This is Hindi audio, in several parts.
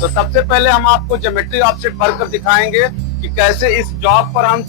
तो सबसे पहले हम आपको ज्योमेट्री ऑफसेट भरकर दिखाएंगे कि कैसे इस जॉब पर हम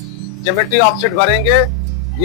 ज्योमेट्री ऑफसेट भरेंगे।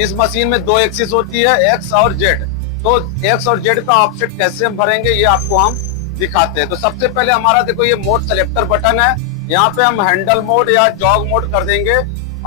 इस मशीन में दो एक्सिस होती है, एक्स और जेड। तो एक्स और जेड का ऑफसेट कैसे हम भरेंगे ये आपको हम दिखाते हैं। तो सबसे पहले हमारा देखो ये मोड सेलेक्टर बटन है, यहाँ पे हम हैंडल मोड या जॉग मोड कर देंगे।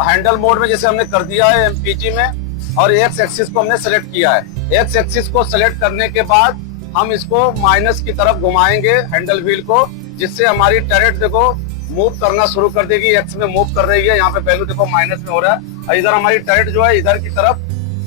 हैंडल मोड में जैसे हमने कर दिया है एमपीजी में, और एक्स एक्सिस को हमने सेलेक्ट किया है। एक्स एक्सिस को सेलेक्ट करने के बाद हम इसको माइनस की तरफ घुमाएंगे हैंडल व्हील को, जिससे हमारी टरेट देखो मूव करना शुरू कर देगी। एक्स में मूव कर रही है, यहाँ पे वैल्यू देखो माइनस में हो रहा है, और इधर हमारी टरेट जो है इधर की तरफ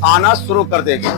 आना शुरू कर देगी।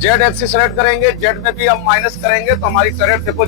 जेड एक्सिस सेलेक्ट करेंगे, जेड में भी हम माइनस करेंगे तो हमारी टरेट देखो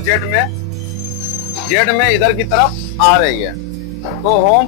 जेड में इधर की तरफ आ रही है। तो होम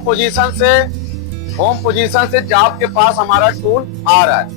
पोजीशन से जॉब के पास हमारा टूल आ रहा है।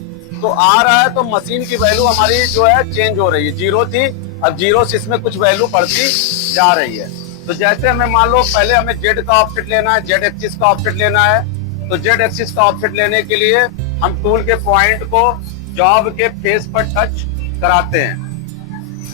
तो आ रहा है तो मशीन की वैल्यू हमारी जो है चेंज हो रही है। 0 थी, अब 0 से इसमें कुछ वैल्यू बढ़ती जा रही है। तो जैसे हमें मान लो पहले हमें जेड का ऑफसेट लेना है, जेड एक्सिस का ऑफसेट लेना है। तो जेड एक्सिस का ऑफसेट लेने के लिए हम टूल के पॉइंट को जॉब के फेस पर टच कराते हैं।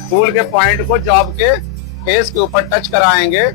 टूल के पॉइंट को जॉब के फेस के ऊपर टच कराएंगे।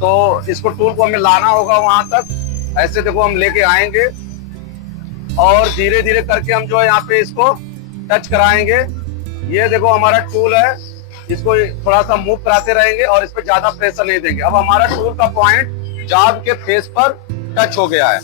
तो इसको टूल को हमें लाना होगा वहां तक। ऐसे देखो हम लेके आएंगे और धीरे धीरे करके हम जो है यहाँ पे इसको टच कराएंगे। ये देखो हमारा टूल है, इसको थोड़ा सा मूव कराते रहेंगे और इस पर ज्यादा प्रेशर नहीं देंगे। अब हमारा टूल का पॉइंट जॉब के फेस पर टच हो गया है,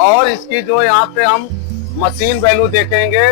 और इसकी जो यहाँ पे हम मशीन वैल्यू देखेंगे,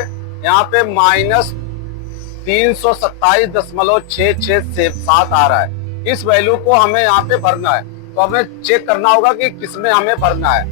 यहाँ पे -327.6667 आ रहा है। इस वैल्यू को हमें यहाँ पे भरना है। तो हमें चेक करना होगा कि किसमें हमें भरना है।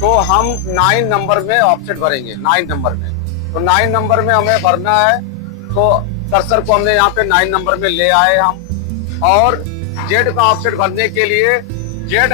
तो हम 9 नंबर में ऑफसेट भरेंगे, 9 नंबर में। तो 9 नंबर में हमें भरना है। तो कर्सर को हमने यहाँ पे 9 नंबर में ले आए हम। और जेड का ऑफसेट भरने के लिए जेड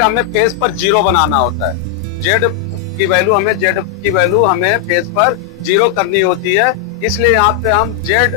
हमें फेस पर 0 बनाना होता है। जेड की वैल्यू हमें फेस पर 0 करनी होती है। इसलिए यहाँ पे हम जेड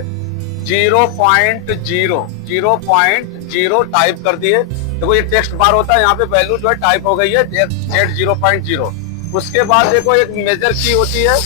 0.0 टाइप कर दिए। देखो ये टेक्स्ट बार होता है, यहाँ पे वैल्यू जो है टाइप हो गई है जेड 0.0। उसके बाद देखो एक मेजर की होती है,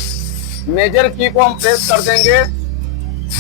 मेजर की को हम प्रेस कर देंगे।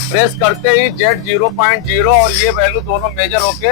प्रेस करते ही जेड 0.0 और ये वैल्यू दोनों मेजर होके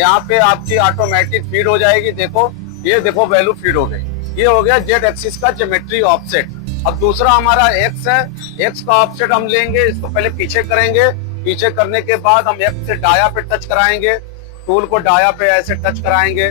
यहाँ पे आपकी ऑटोमेटिक फीड हो जाएगी। देखो ये देखो वैल्यू फीड हो गई। ये हो गया जेड एक्सिस का ज्योमेट्री ऑफसेट। अब दूसरा हमारा एक्स है, एक्स का ऑफसेट हम लेंगे। इसको पहले पीछे करेंगे, पीछे करने के बाद हम एक्स से डाया पे टच कराएंगे। टूल को डाया पे ऐसे टच कराएंगे।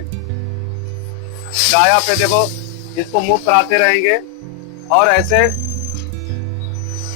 डाया पे देखो इसको मूव कराते रहेंगे और ऐसे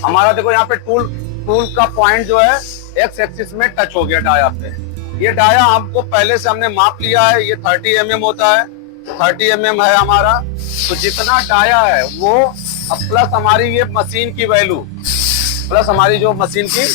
हमारा देखो यहाँ पे टूल का पॉइंट जो है एक्स एक्सिस में टच हो गया डाया पे। ये डाया हमको पहले से हमने माप लिया है, ये 30 mm होता है, 30 mm है हमारा। तो जितना डाया है वो अब प्लस हमारी ये मशीन की वैल्यू, प्लस हमारी जो मशीन की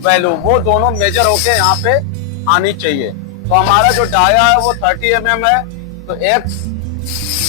वैल्यू, वो दोनों मेजर होके यहाँ पे आनी चाहिए। तो हमारा जो डाया है वो 30 mm है, तो x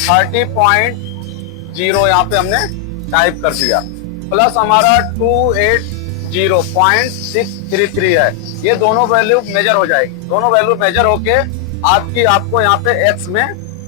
30.0 यहाँ पे हमने टाइप कर दिया। प्लस हमारा 280.633 है। ये दोनों वैल्यू मेजर हो जाएगी। दोनों वैल्यू मेजर होके आपको यहाँ पे x में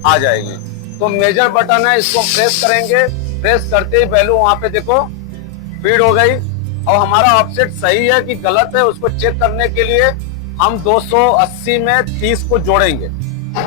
आ जाएगी। तो मेजर बटन है, इसको प्रेस करेंगे। प्रेस करते ही वैल्यू वहां पे देखो फीड हो गई। और हमारा ऑफसेट सही है कि गलत है उसको चेक करने के लिए हम 280 में 30 को जोड़ेंगे।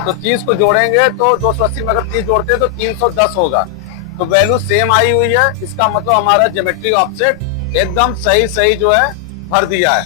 तो 30 को जोड़ेंगे तो 280 में अगर 30 जोड़ते हैं तो 310 होगा। तो वैल्यू सेम आई हुई है। इसका मतलब हमारा ज्योमेट्री ऑफसेट एकदम सही जो है भर दिया है।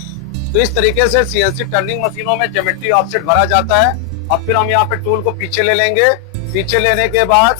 तो इस तरीके से सीएनसी टर्निंग मशीनों में ज्योमेट्री ऑफसेट भरा जाता है। अब फिर हम यहाँ पे टूल को पीछे ले लेंगे। पीछे लेने के बाद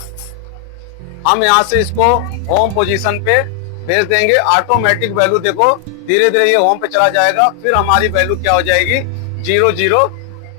हम यहाँ से इसको होम पोजीशन पे भेज देंगे। ऑटोमेटिक वैल्यू देखो धीरे धीरे ये होम पे चला जाएगा। फिर हमारी वैल्यू क्या हो जाएगी, 0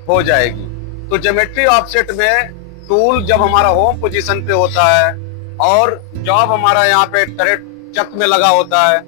हो जाएगी। तो ज्योमेट्री ऑफसेट में टूल जब हमारा होम पोजीशन पे होता है और जॉब हमारा यहाँ पे टरेट चक में लगा होता है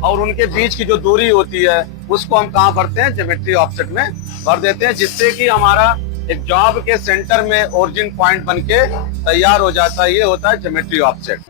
और उनके बीच की जो दूरी होती है उसको हम कहाँ भरते हैं, ज्योमेट्री ऑफसेट में भर देते हैं, जिससे कि हमारा एक जॉब के सेंटर में ओरिजिन पॉइंट बनके तैयार हो जाता है। ये होता है ज्योमेट्री ऑफसेट।